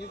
நான்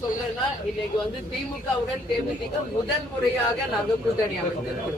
சொல்லனா இன்னைக்கு திமுகவுடன் தேமுதிக முதல் முறையாக நாங்க கூட்டணி அமைச்சிருக்கோம்.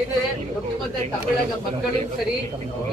இது ஒட்டுமொத்த தமிழக மக்களும் சரி,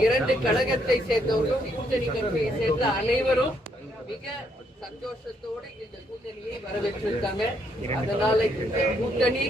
இரண்டு கழகத்தை சேர்ந்தவர்களும் கூட்டணி கட்சியை சேர்ந்த அனைவரும் மிக சந்தோஷத்தோடு இந்த கூட்டணியை வரவேற்றிருக்காங்க. அதனால இந்த கூட்டணி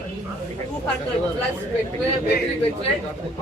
200+ வெற்றி பெற்று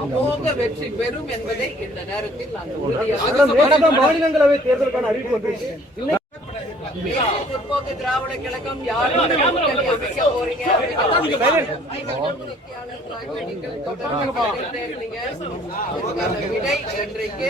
அமோக வெற்றி பெறும் என்பதை இந்த நேரத்தில் நாங்கள் உறுதியாக மாநிலங்களவை தேர்தலுக்கான அறிவிப்பு முற்போக்கு திராவிட கழகம் யாரோட கூட்டணி அமைக்க போறீங்க விடை இன்றைக்கு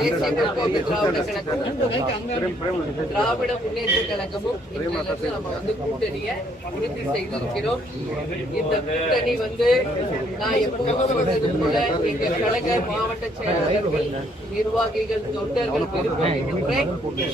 தேசிய முற்போக்கு திராவிட கழகமும் திராவிட முன்னேற்ற கழகமும் நம்ம கூட்டணியை உறுதி செய்திருக்கிறோம். இந்த கூட்டணி நான் எப்பவும் சொல்றது போல எங்க கழக மாவட்ட செயலாளர்கள், நிர்வாகிகள், தொண்டர்கள் விருப்பம்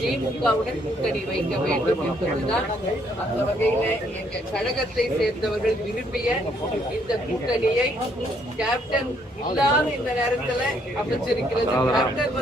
திமுகவுடன் கூட்டணி வைக்க வேண்டும் என்பதுதான். அந்த வகையில எங்க கழகத்தை சேர்ந்தவர்கள் விரும்பிய இந்த கூட்டணியை கேப்டன் இல்லாத இந்த நேரத்துல அமைச்சிருக்கிறது. கேப்டன்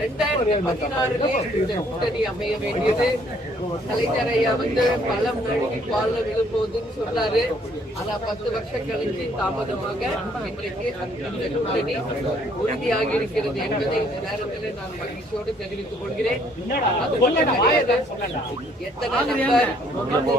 2016 இந்த கூட்டணி அமைய வேண்டியது. கலைஞர் ஐயா பலம் நழுவி பால்ல விழும்போதுன்னு சொன்னாரு. ஆனா 10 வருஷம் கழிச்சு தாமதமாக இன்றைக்கு இந்த கூட்டணி உறுதியாகி இருக்கிறது என்பதை இந்த நேரத்தில் நான் மகிழ்ச்சியோடு தெரிவித்துக் கொள்கிறேன். எத்தனை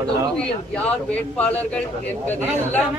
தொகுதியில் யார் வேட்பாளர்கள் என்பதையெல்லாம்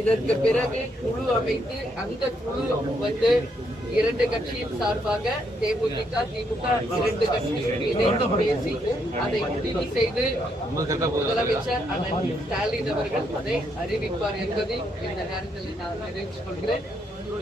இதற்கு பிறகு குழு அமைத்து அந்த குழு இரண்டு கட்சியின் சார்பாக தேமுதிக, திமுக இரண்டு கட்சியும் இணைந்து பேசி அதை முடிவு செய்து முதலமைச்சர் அண்ணன் ஸ்டாலின் அவர்கள் அதை அறிவிப்பார் என்பதை இந்த நேரத்தில் நான் தெரிவித்துக் கொள்கிறேன்.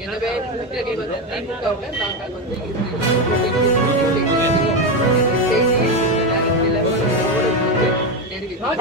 எனவே கூட்டணி திமுகவுடன் நாங்கள் செய்தியை இந்த நேரத்தில் தெரிவித்தார்.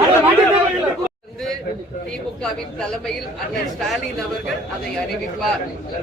திமுகவின் தலைமையில் அண்ணன் ஸ்டாலின் அவர்கள் அதை அறிவிப்பார்.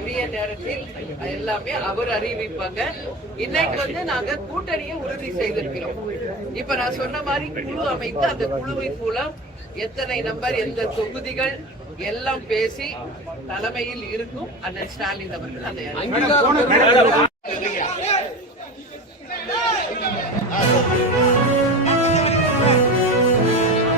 உரிய நேரத்தில் எல்லாமே அவர் அறிவிப்பாங்க. இன்னைக்கு நாங்க கூட்டணியை உறுதி செய்திருக்கிறோம். இப்ப நான் சொன்ன மாதிரி குழு அமைத்து அந்த குழுவின் மூலம் எத்தனை நம்பர், எந்த தொகுதிகள் எல்லாம் பேசி தலைமையில் இருக்கும் அண்ணன் ஸ்டாலின் அவர்கள் அதை அறிவிப்பார்.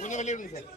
கொஞ்சம் வெளியிடுங்க சார்.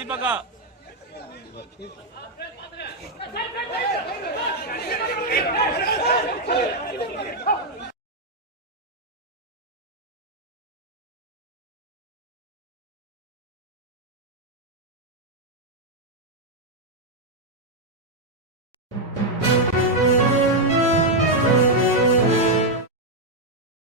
தீபகா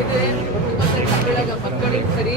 இது ஒட்டுமொத்த தமிழக மக்களும் சரி,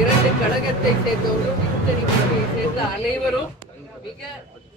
இரண்டு கழகத்தை சேர்ந்தவர்களும் கூட்டணி கட்சியை சேர்ந்த அனைவரும் மிக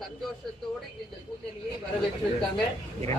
சந்தோஷத்தோடு இந்த கூட்டணியை வரவேற்றிருக்காங்க.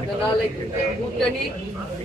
அதனால இந்த கூட்டணி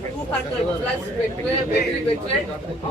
200+ வெற்றி பெற்று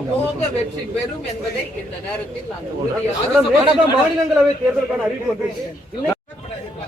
அமோக வெற்றி பெறும் என்பதை இந்த நேரத்தில் நான் உறுதியாக மாநிலங்களவை தேர்தலுக்கான அறிவிப்பு வந்துருச்சு.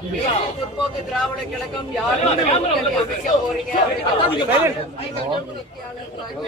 தேசிய முற்போக்கு திராவிட கழகம் யாரோட கூட்டணி அமைக்க போறீங்க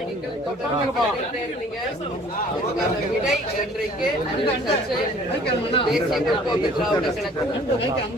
நீங்கள் தொடர்ந்து கேட்டுட்டே இருந்தீங்க. அதுக்கான விடை இன்றைக்கு அறிவிச்சாச்சு. தேசிய முற்போக்கு திராவிட கழகம்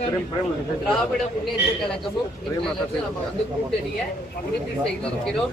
திராவிட முன்னேற்ற கழகமும் இன்றைக்கு நம்ம கூட்டணியை உறுதி செய்திருக்கிறோம்.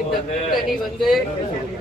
இந்த கூட்டணி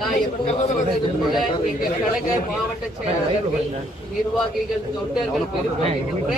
நான் எப்பவும் சொல்றது போல எங்க கழக மாவட்ட செயலாளர்கள், நிர்வாகிகள், தொண்டர்கள் விரும்புகின்ற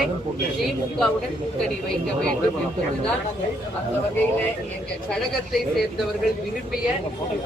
திமுகவுடன் கூட்டணி வைக்க வேண்டும் என்பதுதான். அந்த வகையில எங்க கழகத்தை சேர்ந்தவர்கள் விரும்பிய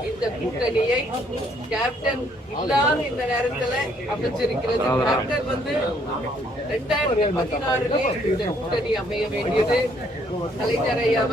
இந்த கூட்டணியை கேப்டன் இல்லாத இந்த நேரத்துல அமைச்சிருக்கிறது. கேப்டன் 2016 இந்த கூட்டணி அமைய வேண்டியது. கலைஞர் ஐயா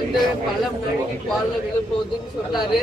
பழம் நழுவி பால்ல விழும்போதுன்னு சொன்னாரு.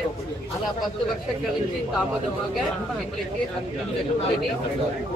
ஆனா 10 வருஷம் கழிச்சு தாமதமாக இன்றைக்கு இந்த கூட்டணி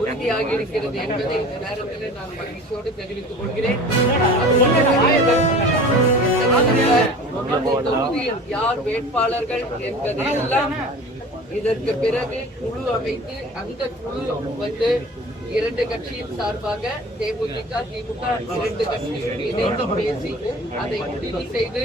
உறுதியாகி இருக்கிறது என்பதை இந்த நேரத்தில் நான் மகிழ்ச்சியோடு தெரிவித்துக் கொள்கிறேன். தொகுதியில் யார் வேட்பாளர்கள் என்பதையெல்லாம் இதற்கு பிறகு குழு அமைத்து அந்த குழு 2 கட்சியின் சார்பாக தேமுதிக, திமுக 2 கட்சியும் இணைந்து பேசி அதை முடிவு செய்து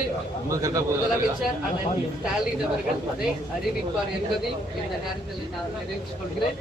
முதலமைச்சர் அண்ணன் ஸ்டாலின் அவர்கள் அதை அறிவிப்பார் என்பதை இந்த நேரத்தில் நான் தெரிவித்துக் கொள்கிறேன்.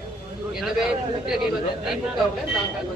எனவே கூட்டணி திமுகவுடன் நாங்கள்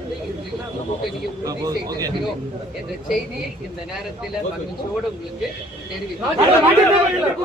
கூட்டணியை உறுதி செய்திருக்கிறோம் என்ற செய்தியை இந்த நேரத்தில் மகிழ்ச்சியோடு உங்களுக்கு தெரிவிக்கிறேன்.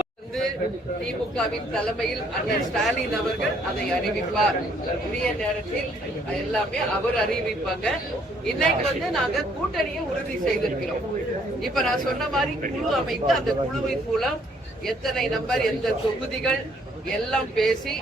திமுகவின் தலைமையில் அண்ணன் ஸ்டாலின் அவர்கள் அதை அறிவிப்பார். உரிய நேரத்தில் எல்லாமே அவர் அறிவிப்பாங்க. இன்னைக்கு நாங்க கூட்டணியை உறுதி செய்திருக்கிறோம். இப்ப நான் சொன்ன மாதிரி குழு அமைத்து அந்த குழுவின் மூலம் எத்தனை நம்பர், எந்த தொகுதிகள் எல்லாம் பேசி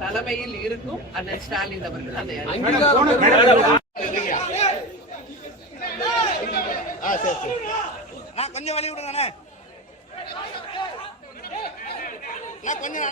தலைமையில் இருக்கும் அண்ணன் ஸ்டாலின் அவர்கள் அதை கொஞ்சம் வழி விடுங்க கொஞ்சம்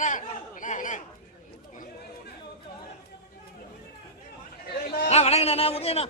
வணங்கண்ணா உதயண்ணா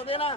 உதயண்ணா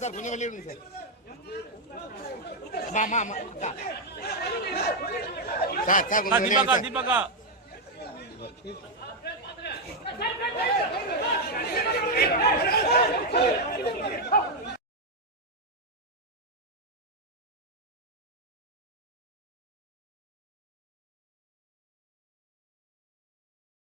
சார் கொஞ்சம் வழி விடுங்க சார். தீபகா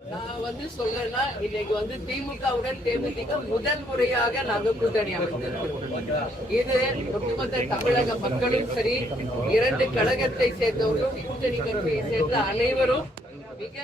நான் சொல்லனா இன்னைக்கு திமுகவுடன் தேமுதிக முதல் முறையாக நாங்க கூட்டணி அமைத்திருக்கிறோம். இது ஒட்டுமொத்த தமிழக மக்களும் சரி, 2 கழகத்தை சேர்ந்தவர்களும் கூட்டணி கட்சியை சேர்ந்த அனைவரும் மிக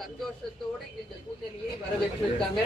சந்தோஷத்தோடு இந்த கூட்டணியை வரவேற்றிருக்காங்க.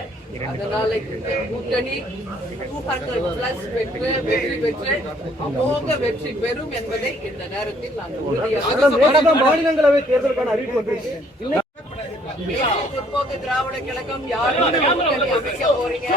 அதனால இந்த கூட்டணி 200+ வெற்றி பெற்று அமோக வெற்றி பெறும் என்பதை இந்த நேரத்தில் நான் உறுதியாக மாநிலங்களவை தேர்தலுக்கான அறிவிப்பு வந்துருச்சு. தேசிய முற்போக்கு திராவிட கழகம் யாரோட கூட்டணி அமைக்க போறீங்க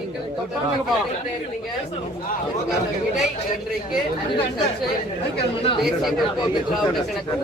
நீங்கள் தொடர்ந்து கேட்டுட்டே இருந்தீங்க. அதுக்கான விடை இன்றைக்கு அறிவிச்சாச்சு. தேசிய முற்போக்கு திராவிட கழகம்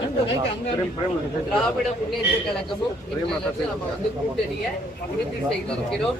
திராவிட முன்னேற்ற கழகமும் இன்றைக்கு நம்ம கூட்டணியை உறுதி செய்திருக்கிறோம்.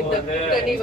இந்த கூட்டணி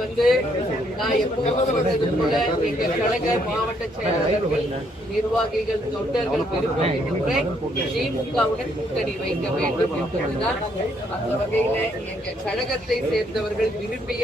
நான் எப்பவும் சொல்றது போல எங்க கழக மாவட்ட செயலாளர்கள், நிர்வாகிகள், தொண்டர்கள் விரும்புகின்ற திமுகவுடன் கூட்டணி வைக்க வேண்டும் என்பதுதான். அந்த வகையில எங்க கழகத்தை சேர்ந்தவர்கள் விரும்பிய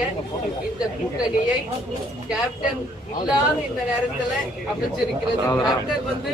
இந்த கூட்டணியை கேப்டன் இல்லாத இந்த நேரத்துல அமைச்சிருக்கிறது. கேப்டன் வந்து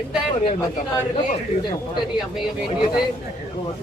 2016 இந்த கூட்டணி அமைய வேண்டியது.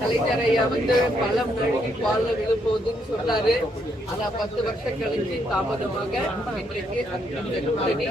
கலைஞர் ஐயா வந்து பழம் நழுவி பால்ல விழும்போதுன்னு சொன்னாரு. ஆனா 10 வருஷம் கழிச்சு தாமதமாக இன்றைக்கு இந்த கூட்டணி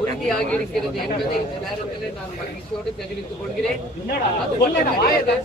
உறுதியாகி இருக்கிறது என்பதை இந்த நேரத்தில் நான் மகிழ்ச்சியோடு தெரிவித்துக் கொள்கிறேன். அது மட்டும் கிடையாது,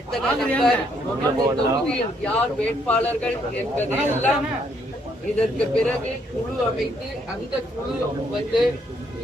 எத்தனை நம்பர், அந்த தொகுதியில் யார் வேட்பாளர்கள் என்பதையெல்லாம் இதற்கு பிறகு குழு அமைத்து அந்த குழு வந்து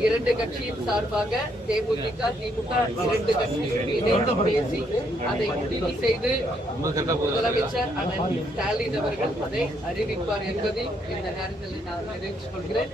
2 கட்சியின் சார்பாக தேமுதிக திமுக 2 கட்சியும் இணைந்து பேசி அதை முடிவு செய்து முதலமைச்சர் அண்ணன் ஸ்டாலின் அவர்கள் அதை அறிவிப்பார் என்பதை இந்த நேரத்தில் நான் தெரிவித்துக் கொள்கிறேன்.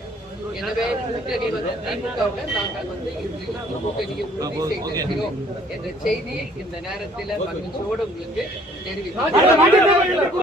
எனவே கூட்டணி வந்து திமுகவுடன் நாங்கள் வந்து இன்று கூட்டணியை உறுதி செய்திருக்கிறோம் என்ற செய்தியை இந்த நேரத்தில் மகிழ்ச்சியோடு உங்களுக்கு தெரிவிக்கிறேன்.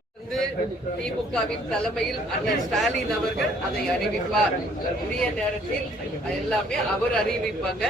திமுகவின் தலைமையில் அண்ணன் ஸ்டாலின் அவர்கள் அதை அறிவிப்பார். உரிய நேரத்தில் எல்லாமே அவர் அறிவிப்பாங்க.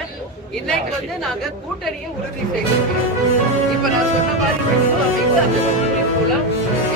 இன்னைக்கு வந்து நாங்க கூட்டணியை உறுதி செய்திருக்கிறோம். இப்ப நான் சொன்ன மாதிரி அமைத்து அந்த கூட்டணி மூலம்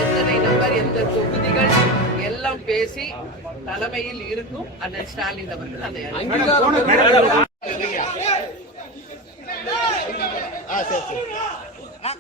எத்தனை நம்பர், எந்த தொகுதிகள் எல்லாம் பேசி தலைமையில் இருக்கும் அண்ணன் ஸ்டாலின் அவர்கள் அதை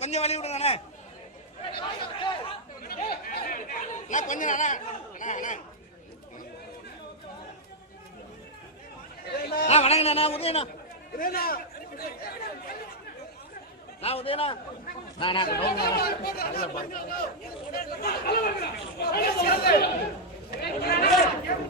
கொஞ்சம் வழி விடுங்க. கொஞ்சம் வணங்கினா உதயனா நான் உதயனா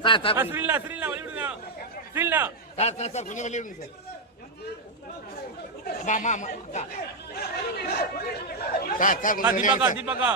சார் கொஞ்சம் வெளியே விடுங்க சார். ஆமா ஆமா சார் தீபகா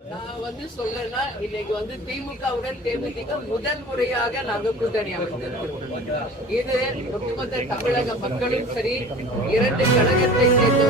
நான் வந்து சொல்லனா, இன்னைக்கு வந்து திமுகவுடன் தேமுதிக முதல் முறையாக நாங்க கூட்டணி அமைத்திருக்கிறோம். இது ஒட்டுமொத்த தமிழக மக்களும் சரி, 2 கழகத்தை சேர்ந்த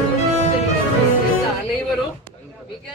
அனைவரும் மிக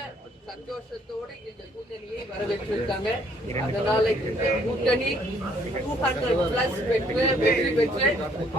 சந்தோஷத்தோடு இந்த கூட்டணியை வரவேற்றிருக்காங்க. அதனால இந்த கூட்டணி 200+ வெற்றி பெற்று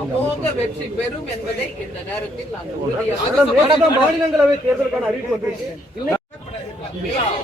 அமோக வெற்றி பெறும் என்பதை இந்த நேரத்தில் நான் உறுதியாக மாநிலங்களவை தேர்தலுக்கான அறிவிப்பு வந்துருச்சு.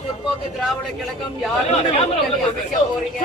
முற்போக்கு திராவிட கழகம் யாரோட கூட்டணி அமைக்க போறீங்க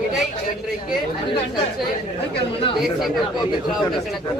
விடை இன்றைக்கு தேசிய முற்போக்கு திராவிட கழகம்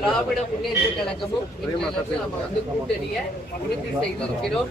திராவிட முன்னேற்ற கழகமும் நம்ம வந்து கூட்டணியை உறுதி செய்திருக்கிறோம்.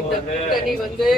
இந்த கூட்டணி வந்து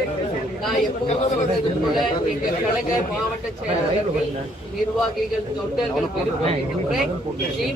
நான் எப்போதும் சொல்றது போல எங்க கழக மாவட்ட செயலாளர்கள், நிர்வாகிகள், தொண்டர்கள் விரும்பும் இந்த முறை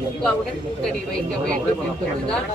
திமுகவுடன் கூட்டணி வைக்க வேண்டும் என்பதுதான்.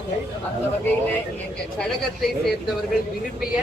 அந்த வகையில எங்க கழகத்தை சேர்ந்தவர்கள் விரும்பிய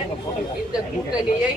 இந்த கூட்டணியை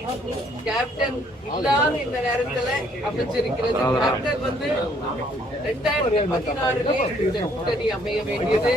கேப்டன் இல்லாத இந்த நேரத்துல அமைச்சிருக்கிறது. கேப்டன் வந்து 2016 இந்த கூட்டணி அமைய வேண்டியது.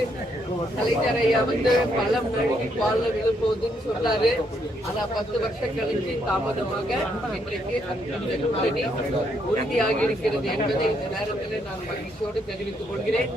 கலைஞர் ஐயா வந்து பழம் நழுவி பால்ல விழும்போதுன்னு சொன்னாரு. ஆனா 10 வருஷம் கழிச்சு தாமதமாக இன்றைக்கு இந்த கூட்டணி உறுதியாகி இருக்கிறது என்பதை இந்த நேரத்தில் நான் மகிழ்ச்சியோடு தெரிவித்துக் கொள்கிறேன்.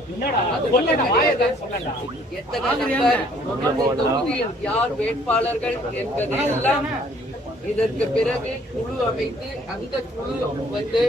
அது மட்டும் கிடையாது, எத்தனை நம்பர், அந்த தொகுதியில் யார் வேட்பாளர்கள் என்பதையெல்லாம் இதற்கு பிறகு குழு அமைத்து அந்த குழு வந்து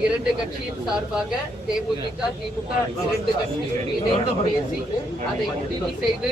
2 கட்சியின் சார்பாக தேமுதிக திமுக 2 கட்சியும் இணைந்து பேசி அதை முடிவு செய்து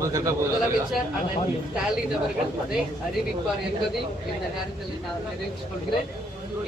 முதலமைச்சர் அண்ணன் ஸ்டாலின் அவர்கள் அதை அறிவிப்பார் என்பதை இந்த நேரத்தில் நான் தெரிவித்துக் கொள்கிறேன்.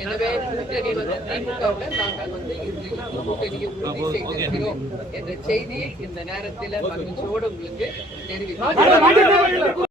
எனவே கூட்டணி வந்து திமுகவுடன் நாங்கள் வந்து இன்று கூட்டணியை உறுதி செய்திருக்கிறோம் என்ற செய்தியை இந்த நேரத்தில் மகிழ்ச்சியோடு உங்களுக்கு தெரிவிக்கிறேன்.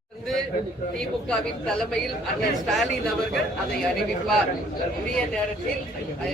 திமுகவின் தலைமையில் அண்ணன் ஸ்டாலின் அவர்கள் அதை அறிவிப்பார். உரிய நேரத்தில்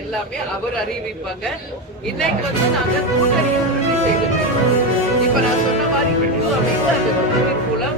எல்லாமே அவர் அறிவிப்பாங்க. இன்னைக்கு வந்து நாங்க கூட்டணியை உறுதி செய்திருக்கிறோம். இப்ப நான் சொன்ன மாதிரி குழு அமைத்து அந்த குழுவின் மூலம்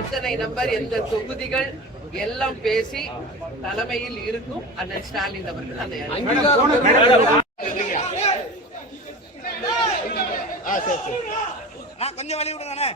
எத்தனை நம்பர் எந்த தொகுதிகள் எல்லாம் பேசி தலைமையில் இருக்கும் அண்ணன் ஸ்டாலின் அவர்கள் அதை சரி சரி நான் கொஞ்சம் வழி விடுங்க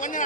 கொஞ்சம்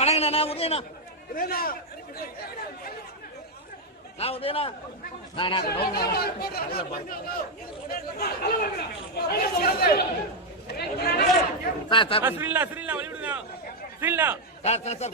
வணங்கினா உதயனா நான் உதயனா சார்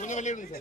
கொஞ்சம் வழி விடுங்க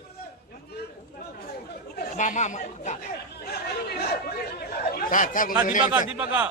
சார் தீபகா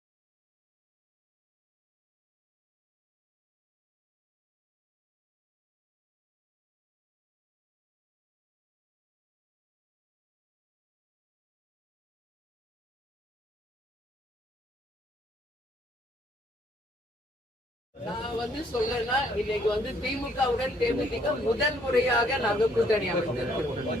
நான் வந்து சொல்லனா இன்னைக்கு வந்து திமுகவுடன் தேமுதிக முதல் முறையாக நாங்க கூட்டணி அமைத்திருக்கிறோம்.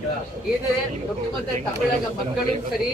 இது ஒட்டுமொத்த தமிழக மக்களும் சரி,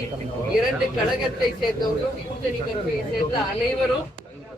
இரண்டு கழகத்தை சேர்ந்தவர்களும் கூட்டணி கட்சியை சேர்ந்த அனைவரும்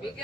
மிக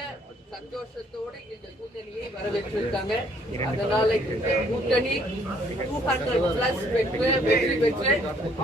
சந்தோஷத்தோடு இந்த கூட்டணியை வரவேற்றிருக்காங்க. அதனால இந்த கூட்டணி 200+ வெற்றி பெற்று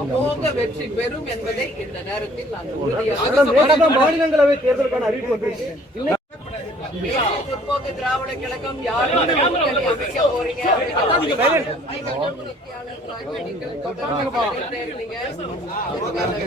அமோக வெற்றி பெறும் என்பதை இந்த நேரத்தில் நான் உறுதியாக மாநிலங்களவை தேர்தலுக்கான அறிவிப்பு வந்திருக்கு. முற்போக்கு திராவிட கழகம் யாரும் கூட்டணி அமைக்க போறீங்க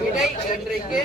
விடை இன்றைக்கு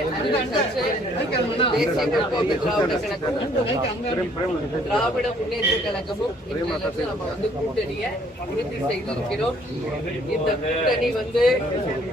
தேசிய முற்போக்கு திராவிட கழகமும் திராவிட முன்னேற்ற கழகமும் நம்ம வந்து கூட்டணியை உறுதி செய்திருக்கிறோம். இந்த கூட்டணி வந்து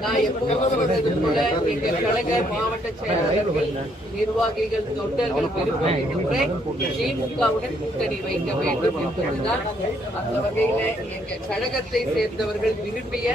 நான் எப்பவும் சொல்றது போல எங்க கழக மாவட்ட செயலாளர்கள், நிர்வாகிகள், தொண்டர்கள் விருப்பம் இந்த முறை திமுகவுடன் கூட்டணி வைக்க வேண்டும் என்பதுதான். அந்த வகையில எங்க கழகத்தை சேர்ந்தவர்கள் விரும்பிய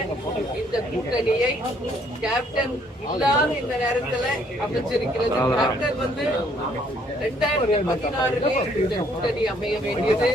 இந்த கூட்டணியை கேப்டன் இல்லாத இந்த நேரத்துல அமைச்சிருக்கிறது. கேப்டன் வந்து 2016 இந்த கூட்டணி அமைய வேண்டியது.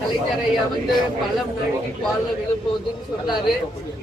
கலைஞர் ஐயா வந்து பலம் நழுவி பால்ல விழும்போதுன்னு சொன்னாரு.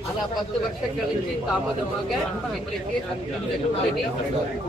ஆனா 10 வருஷம் கழிச்சு தாமதமாக இன்றைக்கு இந்த கூட்டணி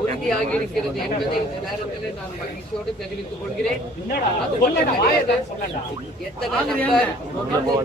உறுதியாகி இருக்கிறது என்பதை இந்த நேரத்தில் நான் மகிழ்ச்சியோடு தெரிவித்துக் கொள்கிறேன். அது மட்டும் கிடையாது, எத்தனை நம்பர்,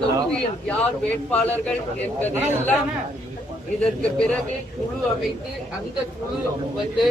தொகுதியில் யார் வேட்பாளர்கள் என்பதையெல்லாம் இதற்கு பிறகு குழு அமைத்து அந்த குழு வந்து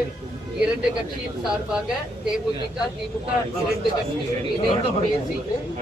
இரண்டு கட்சியின் சார்பாக தேமுதிக, திமுக இரண்டு கட்சியும் இணைந்து பேசி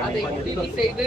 அதை முடிவு செய்து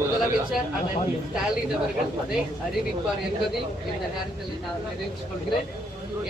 முதலமைச்சர் அண்ணன் ஸ்டாலின் அவர்கள் அதை அறிவிப்பார் என்பதை இந்த நேரத்தில் நான் தெரிவித்துக் கொள்கிறேன்.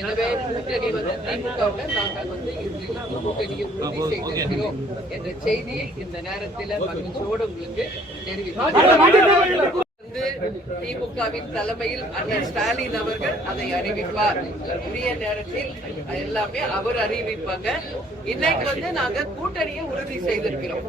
எனவே கூட்டணி வந்து திமுகவுடன் நாங்கள் வந்து கூட்டணியை உறுதி செய்திருக்கிறோம் என்ற செய்தியை இந்த நேரத்தில் மகிழ்ச்சியோடு உங்களுக்கு தெரிவிக்கிறேன். திமுகவின் தலைமையில் அண்ணன் ஸ்டாலின் அவர்கள் அதை அறிவிப்பார். உரிய நேரத்தில் எல்லாமே அவர் அறிவிப்பாங்க. இன்னைக்கு வந்து நாங்க கூட்டணியை உறுதி செய்திருக்கிறோம்.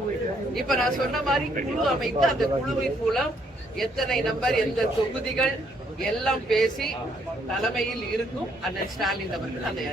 இப்ப நான் சொன்ன மாதிரி குழு அமைத்து அந்த குழுவின் மூலம் எத்தனை நம்பர் எந்த தொகுதிகள் எல்லாம் பேசி தலைமையில் இருக்கும் அண்ணன் ஸ்டாலின் அவர்கள் அதை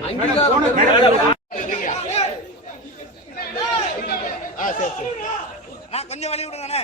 கொஞ்சம் வழி விடுங்க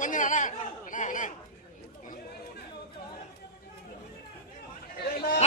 கொஞ்சம்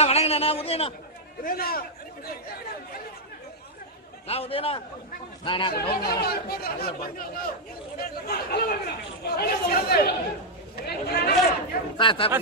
வணங்கினா உதயனா நான் உதயனா சார்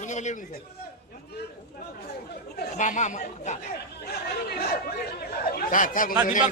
கொஞ்சம் வழி விடுங்க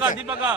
சார் தீபகா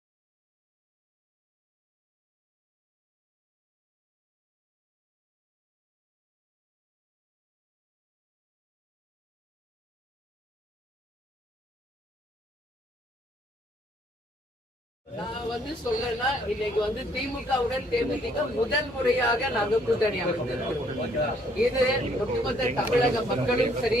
நான் சொல்லனா இன்னைக்கு திமுகவுடன் தேமுதிக முதல் முறையாக நாங்க கூட்டணி அமைத்திருக்கிறோம். இது ஒட்டுமொத்த தமிழக மக்களும் சரி,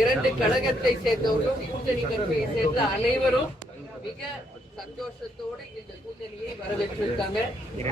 இரண்டு கழகத்தை சேர்ந்தவர்களும் கூட்டணி கட்சியை சேர்ந்த அனைவரும் மிக சந்தோஷத்தோடு இந்த கூட்டணியை வரவேற்றிருக்காங்க.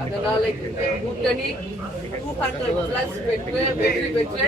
அதனால இந்த கூட்டணி 200+ வெற்றி பெற்று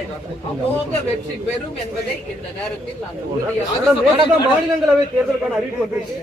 அமோக வெற்றி பெறும் என்பதை இந்த நேரத்தில் நான் உறுதியாக மாநிலங்களவை தேர்தலுக்கான அறிவிப்பு வந்துருச்சு.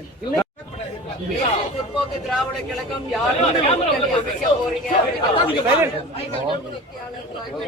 தேசிய முற்போக்கு திராவிட கழகம் யாரோட கூட்டணி அமைக்க போறீங்க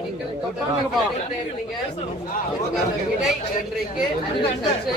நீங்கள் தொடர்ந்து இருந்தீங்க. அதுக்கான விடை இன்றைக்கு அறிவித்தாச்சு.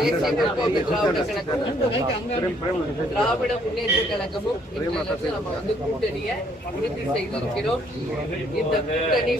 தேசிய முற்போக்கு திராவிட கழகமும் திராவிட முன்னேற்ற கழகமும் இன்றைக்கு நம்ம கூட்டணியை உறுதி செய்திருக்கிறோம். இந்த கூட்டணி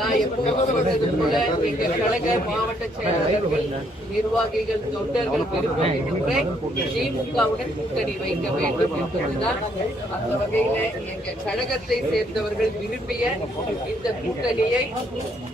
நான் எப்பவும் சொல்றது போல எங்க கழக மாவட்ட செயலாளர்கள், நிர்வாகிகள், தொண்டர்கள் விருப்பம் இந்த முறை திமுகவுடன் கூட்டணி வைக்க வேண்டும் என்பதுதான். அந்த வகையில எங்க கழகத்தை சேர்ந்தவர்கள் விரும்பிய இந்த கூட்டணியை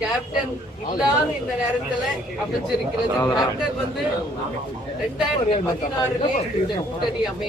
கேப்டன் இல்லாத இந்த நேரத்துல அமைச்சிருக்கிறது. கேப்டன் 2016 இந்த கூட்டணி